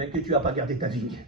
mais que tu n'as pas gardé ta vigne.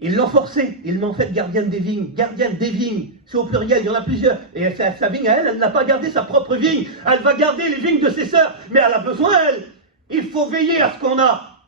Ils l'ont forcé, ils l'ont fait gardienne des vignes. Gardienne des vignes, c'est au pluriel, il y en a plusieurs. Et sa vigne à elle, elle n'a pas gardé sa propre vigne. Elle va garder les vignes de ses sœurs, mais elle a besoin, elle. Il faut veiller à ce qu'on a.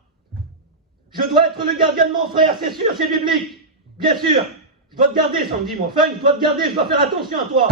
Je dois être le gardien de mon frère, c'est sûr, c'est biblique. Bien sûr. Je dois te garder, Sandy, mon frère, je dois te garder, je dois faire attention à toi.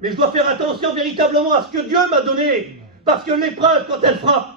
Mais je dois faire attention véritablement à ce que Dieu m'a donné. Parce que l'épreuve, quand elle frappe,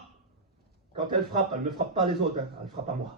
elle ne frappe pas les autres, hein, elle frappe à moi.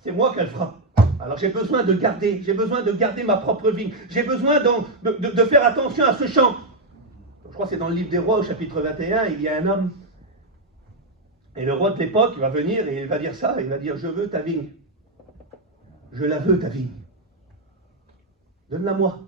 C'est moi qu'elle frappe. Alors j'ai besoin de garder ma propre vigne. J'ai besoin de faire attention à ce champ. Je crois que c'est dans le livre des rois, au chapitre 21, il y a un homme. Et le roi de l'époque, il va venir et il va dire ça, il va dire, je veux ta vigne. Je la veux, ta vigne. Donne-la moi.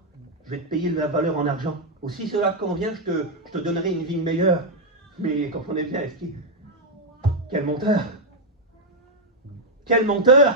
Je vais te payer la valeur en argent. Ou si cela convient, je te donnerai une vigne meilleure. Mais comprenez bien, quel menteur! Quel menteur!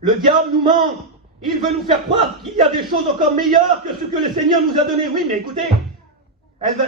Le diable nous ment. Il veut nous faire croire qu'il y a des choses encore meilleures que ce que le Seigneur nous a donné. Oui, mais écoutez,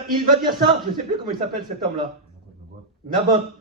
il va dire ça. Je ne sais plus comment il s'appelle cet homme-là. Naboth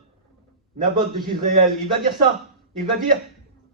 de Jezréel. Il va dire ça. Il va dire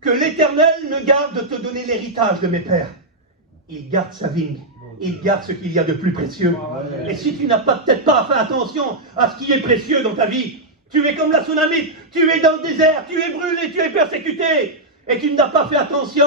que l'Éternel ne garde de te donner l'héritage de mes pères. Il garde sa vigne. Il garde ce qu'il y a de plus précieux. Et si tu n'as peut-être pas fait attention à ce qui est précieux dans ta vie, tu es comme la Sunamite, tu es dans le désert, tu es brûlé, tu es persécuté, et tu n'as pas fait attention.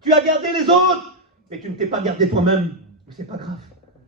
Tu as gardé les autres, et tu ne t'es pas gardé toi-même. Mais c'est pas grave,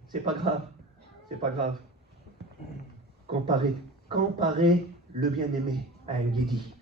c'est pas grave, c'est pas grave. Comparez le bien-aimé à un guédi,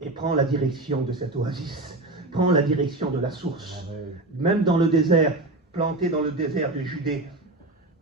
et prends la direction de cette oasis, prends la direction de la source. Même dans le désert, planté dans le désert de Judée,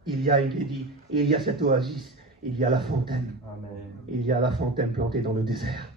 il y a un guédi, et il y a cette oasis, il y a la fontaine. Amen. Il y a la fontaine plantée dans le désert.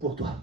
Pour toi.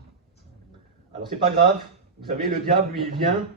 Alors c'est pas grave. Vous savez, le diable, lui, il vient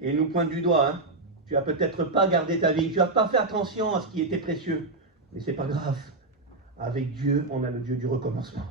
et il nous pointe du doigt. Hein. Tu n'as peut-être pas gardé ta vie. Tu n'as pas fait attention à ce qui était précieux. Mais c'est pas grave. Avec Dieu, on a le Dieu du recommencement.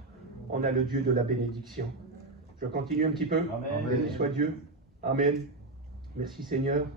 On a le Dieu de la bénédiction. Je continue un petit peu. Amen. Béni soit Dieu. Amen. Merci Seigneur.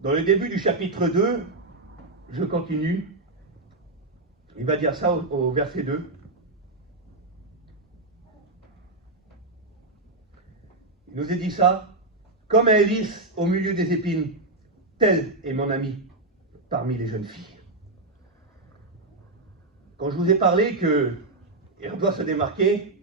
Dans le début du chapitre 2, je continue. Il va dire ça au verset 2. Il nous a dit ça. Comme un lys au milieu des épines, tel est mon ami parmi les jeunes filles. Quand je vous ai parlé qu'on doit se démarquer,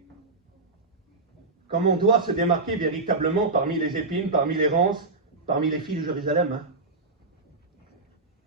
comme on doit se démarquer véritablement parmi les épines, parmi les ronces, parmi les filles de Jérusalem, hein,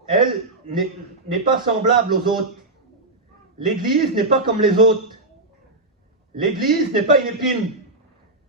elle n'est pas semblable aux autres. L'Église n'est pas comme les autres. L'Église n'est pas une épine.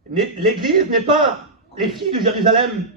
L'Église n'est pas les filles de Jérusalem.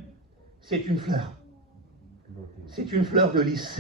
C'est une fleur. C'est une fleur de lys.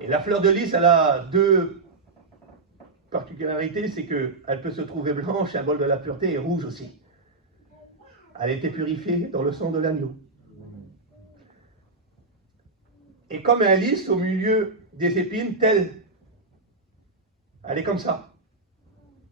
Et la fleur de lys, elle a deux particularités. C'est qu'elle peut se trouver blanche, symbole de la pureté, et rouge aussi. Elle a été purifiée dans le sang de l'agneau. Et comme un lys au milieu des épines, telle, elle est comme ça.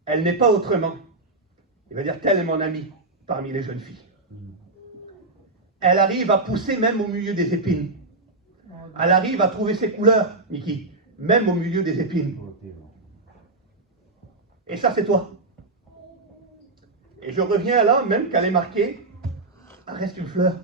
Elle n'est pas autrement. Il va dire, telle est mon amie parmi les jeunes filles. Elle arrive à pousser même au milieu des épines. Elle arrive à trouver ses couleurs, Mickey, même au milieu des épines. Et ça, c'est toi. Et je reviens là, même qu'elle est marquée, elle reste une fleur.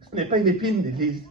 Ce n'est pas une épine, l'Église.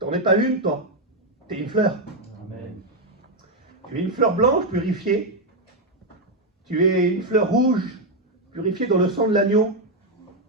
Tu n'en es pas une, toi. Tu es une fleur. Amen. Tu es une fleur blanche purifiée. Tu es une fleur rouge purifiée dans le sang de l'agneau.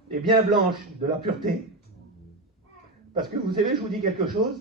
Et bien blanche de la pureté. Parce que vous savez, je vous dis quelque chose.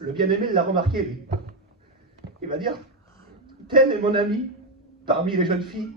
Le bien-aimé l'a remarqué, lui. Il va dire, telle est mon amie parmi les jeunes filles.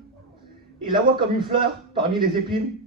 Il la voit comme une fleur parmi les épines.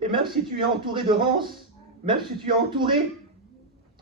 Et même si tu es entouré de ronces, même si tu es entouré,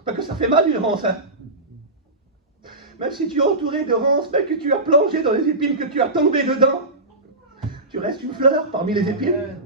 parce que ça fait mal une ronce, hein. Même si tu es entouré de ronces, même que tu as plongé dans les épines, que tu as tombé dedans, tu restes une fleur parmi les épines.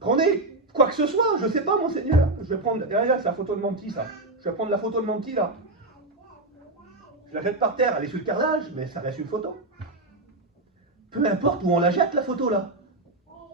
Prenez quoi que ce soit, je ne sais pas, mon Seigneur. Je vais prendre, derrière, c'est la photo de mon petit, ça. Je vais prendre la photo de mon petit, là. Je la jette par terre, elle est sur le carrelage, mais ça reste une photo. Peu importe où on la jette, la photo, là.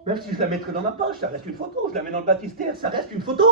Même si je la mettrais dans ma poche, ça reste une photo. Je la mets dans le baptistère, ça reste une photo.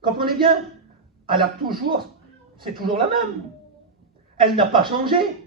Comprenez bien? Elle a toujours c'est toujours la même. Elle n'a pas changé.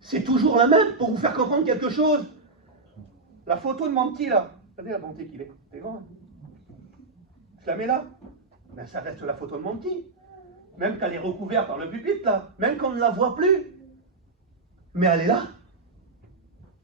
C'est toujours la même, pour vous faire comprendre quelque chose. La photo de mon petit, là, regardez la bonté qu'il est. C'est grand. Je la mets là. Mais ça reste la photo de mon petit. Même qu'elle est recouverte par le pupitre, là. Même qu'on ne la voit plus. Mais elle est là.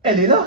Elle est là.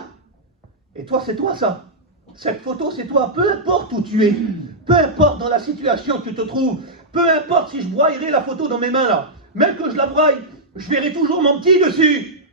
Et toi, c'est toi, ça. Cette photo, c'est toi. Peu importe où tu es. Peu importe dans la situation que tu te trouves. Peu importe si je broyerai la photo dans mes mains, là. Même que je la broye, je verrai toujours mon petit dessus.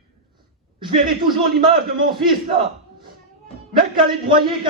Je verrai toujours l'image de mon fils, là. Même qu'elle est broyée,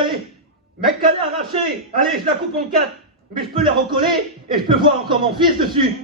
même qu'elle est arrachée. Allez, je la coupe en 4. Mais je peux la recoller et je peux voir encore mon fils dessus.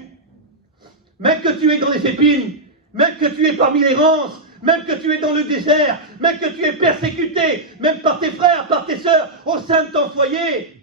Même que tu es dans les épines, même que tu es parmi les ronces, même que tu es dans le désert, même que tu es persécuté, même par tes frères, par tes sœurs, au sein de ton foyer,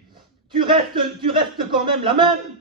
tu restes quand même la même.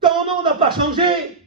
Ton nom n'a pas changé.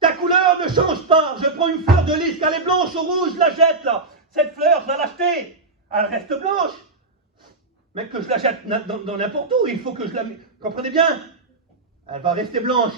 Ta couleur ne change pas. Je prends une fleur de lys, elle est blanche ou rouge, je la jette là. Cette fleur, je vais l'acheter. Elle reste blanche. Même que je la jette dans n'importe où, il faut que je la mette. Comprenez bien? Elle va rester blanche.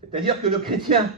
C'est-à-dire que le chrétien,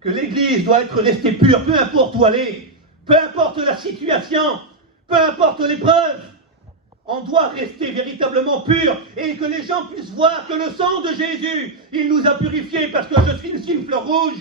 que l'Église doit être restée pure, peu importe où elle est, peu importe la situation, peu importe l'épreuve. On doit rester véritablement pur et que les gens puissent voir que le sang de Jésus, il nous a purifiés parce que je suis une fleur rouge.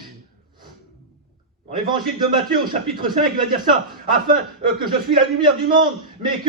Dans l'évangile de Matthieu au chapitre 5, il va dire ça, afin que je suis la lumière du monde, mais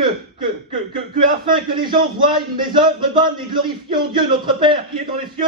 afin que les gens voient mes œuvres bonnes et glorifions Dieu, notre Père qui est dans les cieux.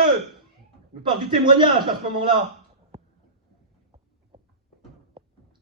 On parle du témoignage à ce moment-là.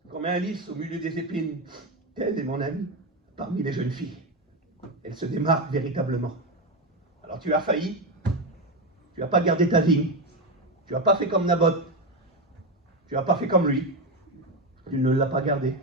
Comme un lys au milieu des épines, telle est mon amie parmi les jeunes filles. Elle se démarque véritablement. Alors tu as failli, tu n'as pas gardé ta vigne, tu n'as pas fait comme Naboth, tu n'as pas fait comme lui, tu ne l'as pas gardé.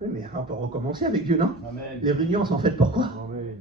Oui, mais on peut recommencer avec Dieu, non? Amen. Les réunions sont faites pourquoi? Amen.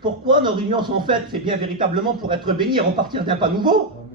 Pourquoi nos réunions sont faites? C'est bien véritablement pour être bénis et repartir d'un pas nouveau. Amen.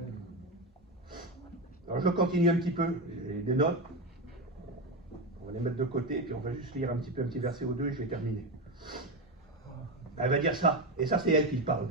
Alors je continue un petit peu, j'ai des notes, on va les mettre de côté, puis on va juste lire un petit verset ou deux et je vais terminer. Elle va dire ça, et ça c'est elle qui parle.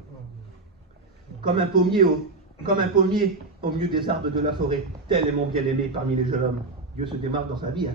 Comme un pommier au milieu des arbres de la forêt, tel est mon bien-aimé parmi les jeunes hommes. Dieu se démarque dans sa vie, hein.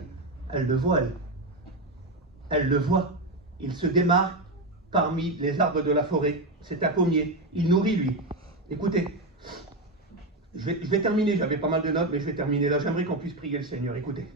Elle le voit, elle le voit. Il se démarque parmi les arbres de la forêt. C'est un pommier, il nourrit lui. Écoutez, je vais terminer, j'avais pas mal de notes, mais je vais terminer là. J'aimerais qu'on puisse prier le Seigneur, écoutez.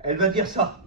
Elle va dire ça.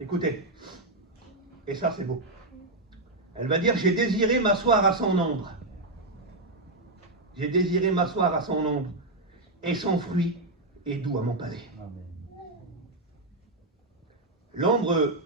Écoutez, et ça c'est beau. Elle va dire, j'ai désiré m'asseoir à son ombre. J'ai désiré m'asseoir à son ombre, et son fruit est doux à mon palais. L'ombre,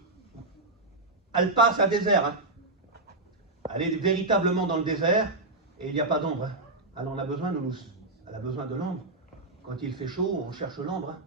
elle passe à désert. Hein. Elle est véritablement dans le désert, et il n'y a pas d'ombre. Hein. Elle en a besoin, Noulouse. Elle a besoin de l'ombre. Quand il fait chaud, on cherche l'ombre. Hein.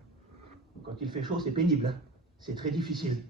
Quand il fait chaud, c'est pénible. Hein. C'est très difficile.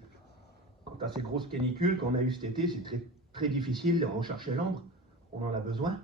Quant à ces grosses canicules qu'on a eues cet été, c'est très, très difficile. On cherchait l'ombre. On en a besoin.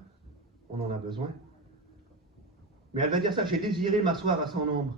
On en a besoin. Mais elle va dire ça, j'ai désiré m'asseoir à son ombre.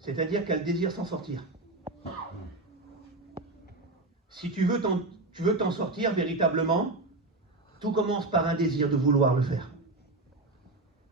C'est-à-dire qu'elle désire s'en sortir. Si tu veux t'en sortir véritablement, tout commence par un désir de vouloir le faire.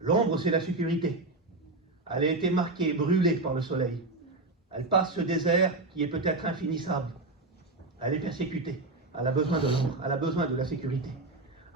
L'ombre, c'est la sécurité. Elle a été marquée, brûlée par le soleil. Elle passe ce désert qui est peut-être infinissable. Elle est persécutée. Elle a besoin de l'ombre. Elle a besoin de la sécurité.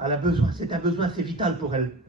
Elle a besoin, c'est un besoin, c'est vital pour elle.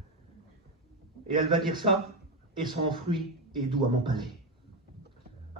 Et elle va dire ça, et son fruit est doux à mon palais.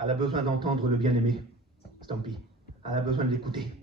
Elle a besoin d'entendre le bien-aimé, Stampy. Elle a besoin de l'écouter.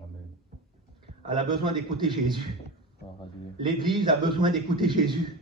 Elle a besoin d'écouter Jésus. L'Église a besoin d'écouter Jésus.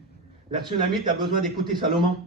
La tsunamite a besoin d'écouter Salomon.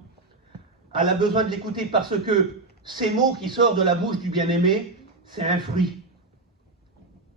Elle a besoin de l'écouter parce que ces mots qui sortent de la bouche du bien-aimé, c'est un fruit.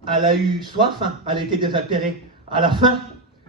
Elle a eu soif, hein, elle a été désaltérée. À la fin,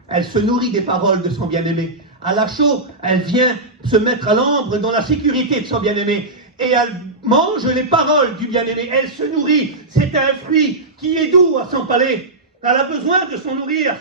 elle se nourrit des paroles de son bien-aimé. À la chaud, elle vient se mettre à l'ombre dans la sécurité de son bien-aimé. Et elle mange les paroles du bien-aimé. Elle se nourrit. C'est un fruit qui est doux à son palais. Elle a besoin de s'en nourrir.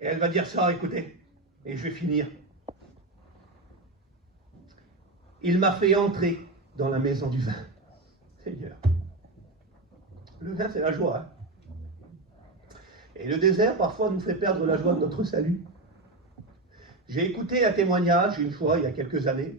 Et elle va dire ça, écoutez, et je vais finir. Il m'a fait entrer dans la maison du vin. Seigneur. Le vin, c'est la joie. Hein. Et le désert, parfois, nous fait perdre la joie de notre salut. J'ai écouté un témoignage une fois, il y a quelques années.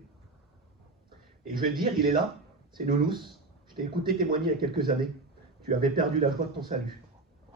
Et je vais le dire, il est là. C'est Nounous. Je t'ai écouté témoigner il y a quelques années. Tu avais perdu la joie de ton salut.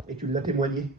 Et tu l'as témoigné.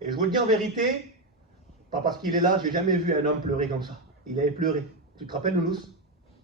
Et je vous le dis en vérité, pas parce qu'il est là, j'ai jamais vu un homme pleurer comme ça. Il avait pleuré. Tu te rappelles, Nounous?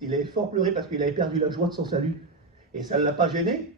Il avait fort pleuré parce qu'il avait perdu la joie de son salut. Et ça ne l'a pas gêné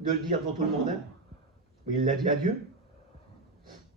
de le dire devant tout le monde. Hein. Mais il l'a dit à Dieu.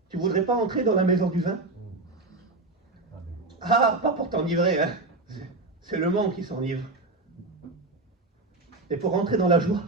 Tu voudrais pas entrer dans la maison du vin? Ah, pas pour t'enivrer, hein. C'est le monde qui s'enivre. Et pour entrer dans la joie.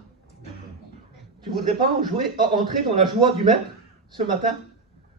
Tu voudrais pas entrer dans la joie du maître ce matin?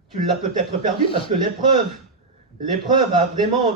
Tu l'as peut-être perdu parce que l'épreuve a vraiment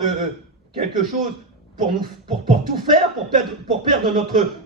quelque chose pour tout faire, pour perdre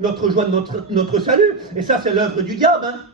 notre joie, notre salut. Et ça, c'est l'œuvre du diable. Hein.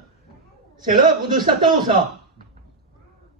C'est l'œuvre de Satan, ça.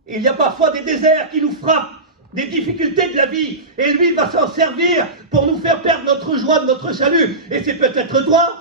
Il y a parfois des déserts qui nous frappent, des difficultés de la vie, et lui va s'en servir pour nous faire perdre notre joie, notre salut. Et c'est peut-être toi.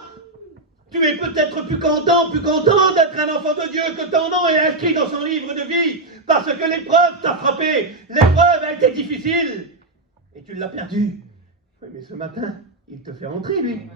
Tu es peut-être plus content d'être un enfant de Dieu, que ton nom est inscrit dans son livre de vie, parce que l'épreuve t'a frappé, l'épreuve a été difficile, et tu l'as perdu. Oui, mais ce matin, il te fait entrer, lui.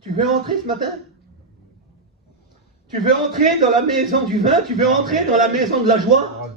Tu veux entrer ce matin? Tu veux entrer dans la maison du vin? Tu veux entrer dans la maison de la joie?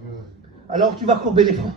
Alors tu vas courber les fronts.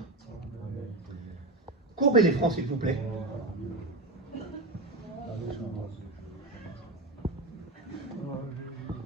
Courbez les fronts, s'il vous plaît.